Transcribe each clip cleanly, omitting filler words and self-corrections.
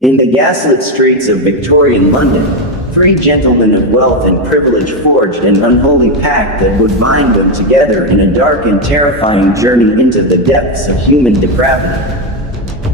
In the gaslit streets of Victorian London, three gentlemen of wealth and privilege forged an unholy pact that would bind them together in a dark and terrifying journey into the depths of human depravity.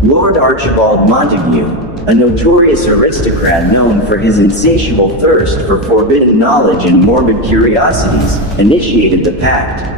Lord Archibald Montague, a notorious aristocrat known for his insatiable thirst for forbidden knowledge and morbid curiosities, initiated the pact.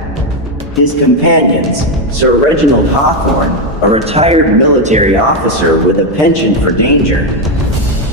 His companions, Sir Reginald Hawthorne, a retired military officer with a penchant for danger,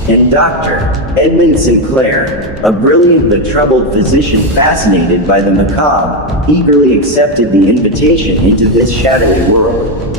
and Dr. Edmund Sinclair, a brilliant but troubled physician fascinated by the macabre, eagerly accepted the invitation into this shadowy world.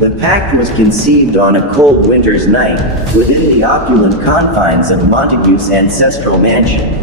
The pact was conceived on a cold winter's night, within the opulent confines of Montague's ancestral mansion.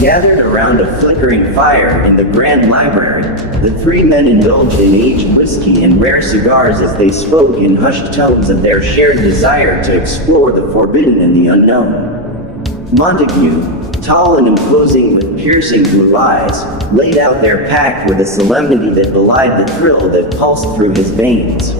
Gathered around a flickering fire in the grand library, the three men indulged in aged whiskey and rare cigars as they spoke in hushed tones of their shared desire to explore the forbidden and the unknown. Montague, tall and imposing with piercing blue eyes, laid out their pact with a solemnity that belied the thrill that pulsed through his veins.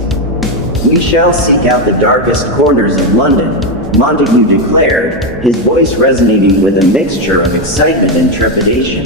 "We shall seek out the darkest corners of London," Montague declared, his voice resonating with a mixture of excitement and trepidation.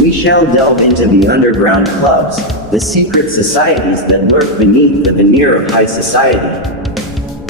"We shall delve into the underground clubs, the secret societies that lurk beneath the veneer of high society.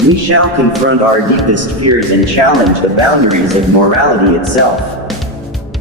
We shall confront our deepest fears and challenge the boundaries of morality itself."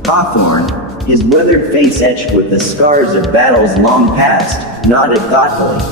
Hawthorne, his weathered face etched with the scars of battles long past, nodded thoughtfully.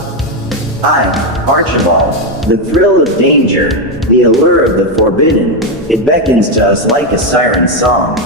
"Aye, Archibald, the thrill of danger, the allure of the forbidden, it beckons to us like a siren's song.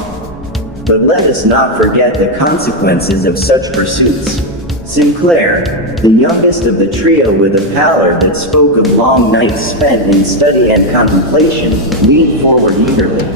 But let us not forget the consequences of such pursuits." Sinclair, the youngest of the trio with a pallor that spoke of long nights spent in study and contemplation, leaned forward eagerly.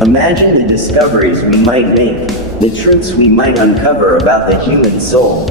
"Imagine the discoveries we might make, the truths we might uncover about the human soul.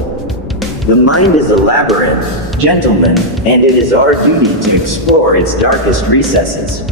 The mind is a labyrinth, gentlemen, and it is our duty to explore its darkest recesses."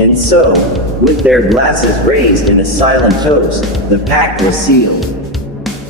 And so, with their glasses raised in a silent toast, the pact was sealed.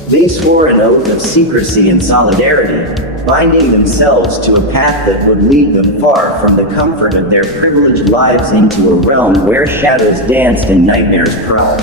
They swore an oath of secrecy and solidarity, binding themselves to a path that would lead them far from the comfort of their privileged lives into a realm where shadows danced and nightmares prowled.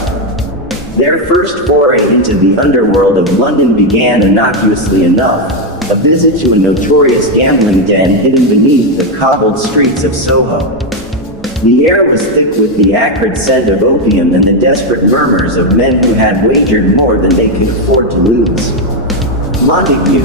Their first foray into the underworld of London began innocuously enough, a visit to a notorious gambling den hidden beneath the cobbled streets of Soho. The air was thick with the acrid scent of opium and the desperate murmurs of men who had wagered more than they could afford to lose. Montague,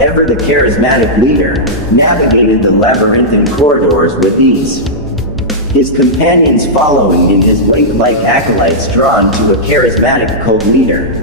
ever the charismatic leader, navigated the labyrinthine corridors with ease, his companions following in his wake-like acolytes drawn to a charismatic co-leader.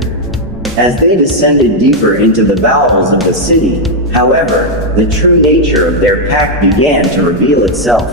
As they descended deeper into the bowels of the city, however, the true nature of their pact began to reveal itself.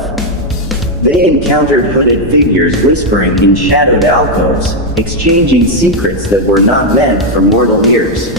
They encountered hooded figures whispering in shadowed alcoves, exchanging secrets that were not meant for mortal ears.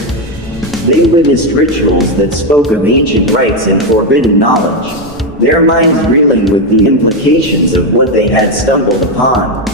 They witnessed rituals that spoke of ancient rites and forbidden knowledge, their minds reeling with the implications of what they had stumbled upon.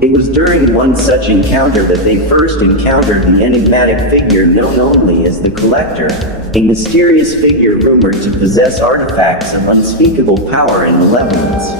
It was during one such encounter that they first encountered the enigmatic figure known only as the Collector, a mysterious figure rumored to possess artifacts of unspeakable power and malevolence.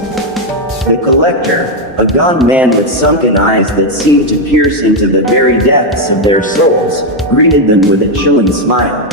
The Collector, a gaunt man with sunken eyes that seemed to pierce into the very depths of their souls, greeted them with a chilling smile.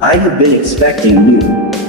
"I have been expecting you,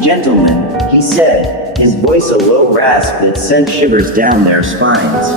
gentlemen," he said, his voice a low rasp that sent shivers down their spines.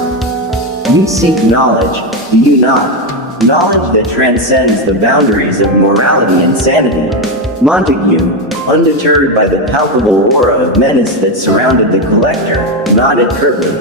"You seek knowledge, do you not? Knowledge that transcends the boundaries of morality and sanity." Montague, undeterred by the palpable aura of menace that surrounded the Collector, nodded curtly.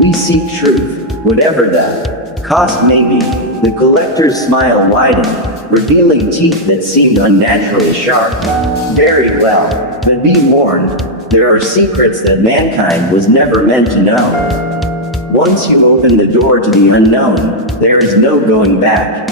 "We seek truth, whatever the cost may be." The Collector's smile widened, revealing teeth that seemed unnaturally sharp. "Very well, but be warned, there are secrets that mankind was never meant to know. Once you open the door to the unknown, there is no going back."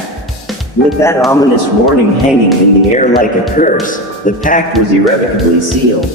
With that ominous warning hanging in the air like a curse, the pact was irrevocably sealed.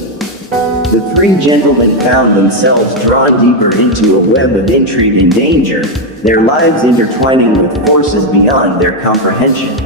The three gentlemen found themselves drawn deeper into a web of intrigue and danger, their lives intertwining with forces beyond their comprehension.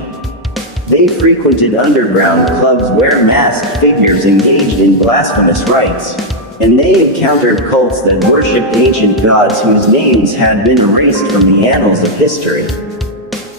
They frequented underground clubs where masked figures engaged in blasphemous rites, and they encountered cults that worshipped ancient gods whose names had been erased from the annals of history.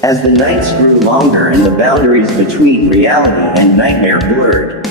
As the nights grew longer and the boundaries between reality and nightmare blurred,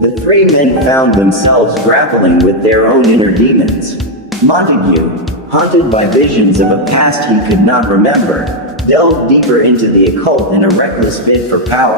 the three men found themselves grappling with their own inner demons. Montague, haunted by visions of a past he could not remember, delved deeper into the occult in a reckless bid for power.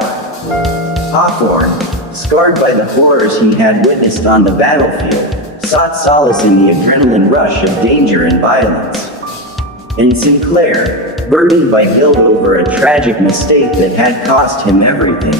Hawthorne, scarred by the horrors he had witnessed on the battlefield, sought solace in the adrenaline rush of danger and violence. And Sinclair, burdened by guilt over a tragic mistake that had cost him everything,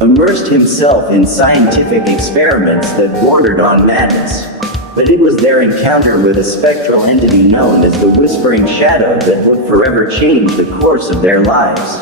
immersed himself in scientific experiments that bordered on madness. But it was their encounter with a spectral entity known as the Whispering Shadow that would forever change the course of their lives.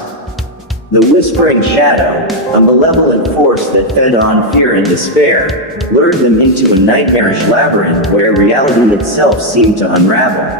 The Whispering Shadow, a malevolent force that fed on fear and despair, lured them into a nightmarish labyrinth where reality itself seemed to unravel.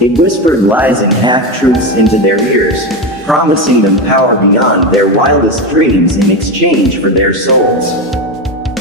It whispered lies and half-truths into their ears, promising them power beyond their wildest dreams in exchange for their souls.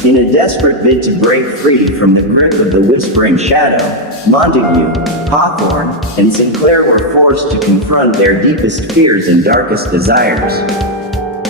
In a desperate bid to break free from the grip of the Whispering Shadow, Montague, Hawthorne, and Sinclair were forced to confront their deepest fears and darkest desires.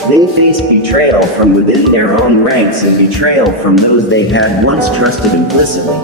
They faced betrayal from within their own ranks and betrayal from those they had once trusted implicitly.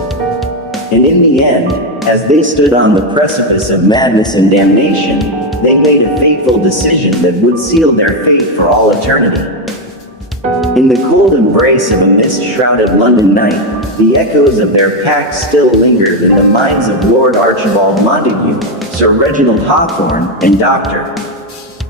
And in the end, as they stood on the precipice of madness and damnation, they made a fateful decision that would seal their fate for all eternity. In the cold embrace of a mist-shrouded London night, the echoes of their pact still lingered in the minds of Lord Archibald Montague, Sir Reginald Hawthorne, and Dr.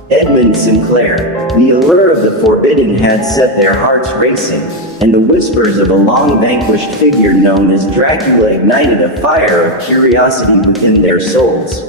Edmund Sinclair. The allure of the forbidden had set their hearts racing, and the whispers of a long-vanquished figure known as Dracula ignited a fire of curiosity within their souls.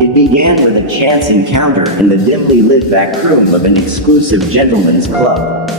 It began with a chance encounter in the dimly lit back room of an exclusive gentleman's club.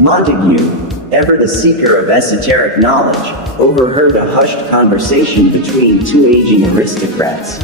Montague, ever the seeker of esoteric knowledge, overheard a hushed conversation between two aging aristocrats.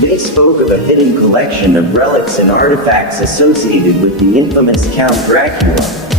They spoke of a hidden collection of relics and artifacts associated with the infamous Count Dracula,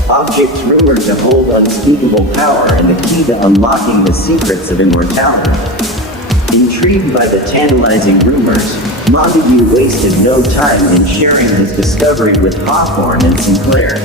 objects rumored to hold unspeakable power and the key to unlocking the secrets of immortality. Intrigued by the tantalizing rumors, Montague wasted no time in sharing his discovery with Hawthorne and Sinclair.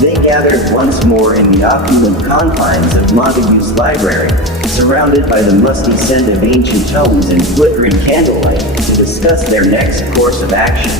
They gathered once more in the opulent confines of Montague's library, surrounded by the musty scent of ancient tomes and flickering candlelight, to discuss their next course of action.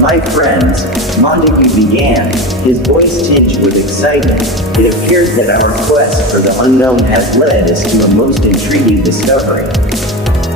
"My friends," Montague began, his voice tinged with excitement, "it appears that our quest for the unknown has led us to a most intriguing discovery.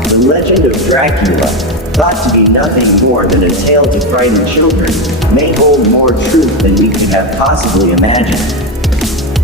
The legend of Dracula, thought to be nothing more than a tale to frighten children, may hold more truth than we could have possibly imagined."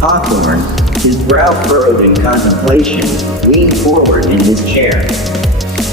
Hawthorne, his brow furrowed in contemplation, leaned forward in his chair.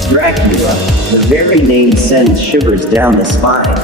Dracula, the very name sends shivers down the spine.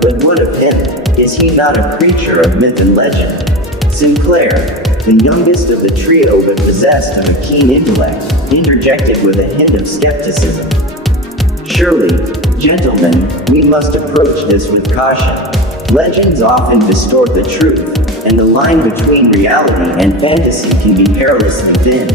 But what of him? Is he not a creature of myth and legend? Sinclair, the youngest of the trio but possessed of a keen intellect, interjected with a hint of skepticism. "Surely, gentlemen, we must approach this with caution. Legends often distort the truth, and the line between reality and fantasy can be perilously thin."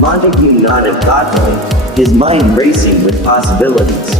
Montague nodded thoughtfully, his mind racing with possibilities.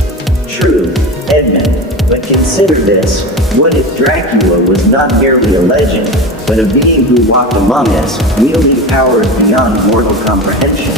"True, Edmund, but consider this, what if Dracula was not merely a legend, but a being who walked among us, wielding powers beyond mortal comprehension?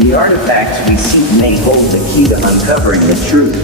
The artifacts we seek may hold the key to uncovering the truth."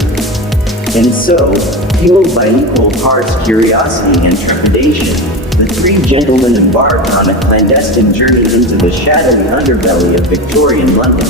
And so, fueled by equal parts curiosity and trepidation, the three gentlemen embarked on a clandestine journey into the shadowy underbelly of Victorian London.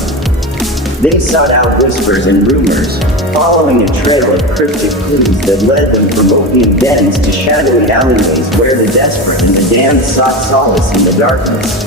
They sought out whispers and rumors, following a trail of cryptic clues that led them from opium dens to shadowy alleyways where the desperate and the damned sought solace in the darkness.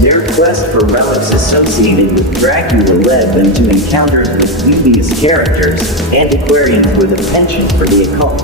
Their quest for relics associated with Dracula led them to encounters with dubious characters, antiquarians with a penchant for the occult,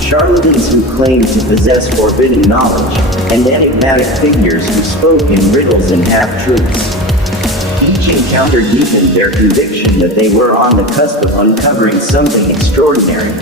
charlatans who claimed to possess forbidden knowledge, and enigmatic figures who spoke in riddles and half-truths. Each encounter deepened their conviction that they were on the cusp of uncovering something extraordinary.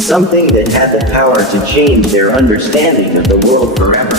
Something that had the power to change their understanding of the world forever.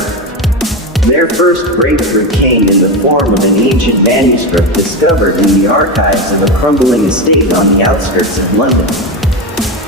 Their first breakthrough came in the form of an ancient manuscript discovered in the archives of a crumbling estate on the outskirts of London.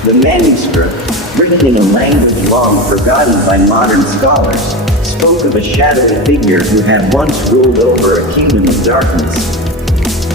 The manuscript, written in a language long forgotten by modern scholars, spoke of a shadowy figure who had once ruled over a kingdom of darkness.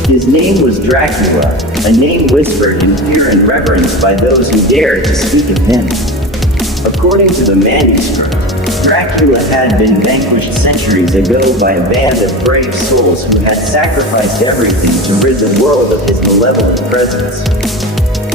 His name was Dracula, a name whispered in fear and reverence by those who dared to speak of him. According to the manuscript, Dracula had been vanquished centuries ago by a band of brave souls who had sacrificed everything to rid the world of his malevolent presence.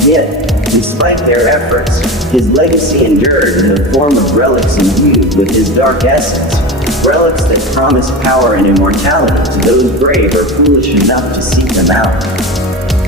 Yet, despite their efforts, his legacy endured in the form of relics imbued with his dark essence, relics that promise power and immortality to those brave or foolish enough to seek them out.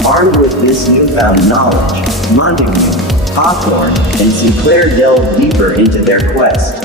Armed with this newfound knowledge, Montague, Hawthorne, and Sinclair delved deeper into their quest.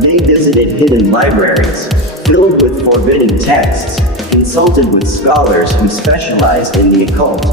They visited hidden libraries, filled with forbidden texts, consulted with scholars who specialized in the occult,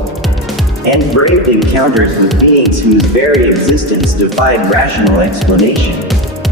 and braved encounters with beings whose very existence defied rational explanation.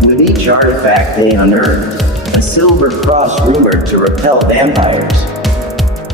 With each artifact they unearthed, a silver cross rumored to repel vampires,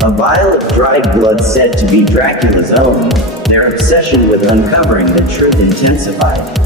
a vial of dried blood said to be Dracula's own, their obsession with uncovering the truth intensified.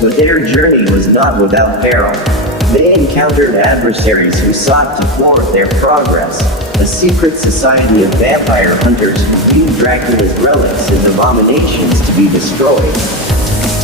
But their journey was not without peril. They encountered adversaries who sought to thwart their progress, a secret society of vampire hunters who viewed Dracula's relics as abominations to be destroyed,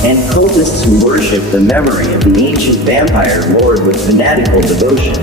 and cultists who worshipped the memory of the ancient vampire lord with fanatical devotion.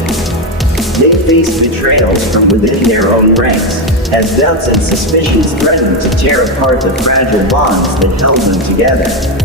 They faced betrayals from within their own ranks, as doubts and suspicions threatened to tear apart the fragile bonds that held them together.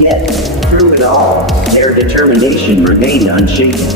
Yet, through it all, their determination remained unshaken.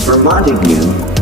For Montague,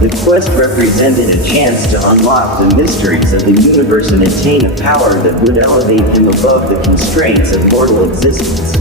the quest represented a chance to unlock the mysteries of the universe and attain a power that would elevate him above the constraints of mortal existence.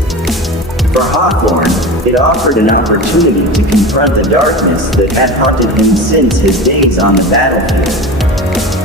For Hawthorne, it offered an opportunity to confront the darkness that had haunted him since his days on the battlefield.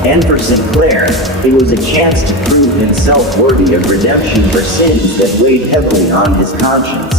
And for Sinclair, it was a chance to prove himself worthy of redemption for sins that weighed heavily on his conscience.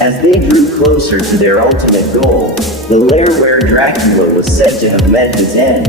As they drew closer to their ultimate goal, the lair where Dracula was said to have met his end,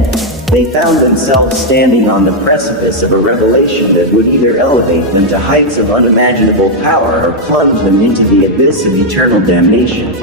they found themselves standing on the precipice of a revelation that would either elevate them to heights of unimaginable power or plunge them into the abyss of eternal damnation.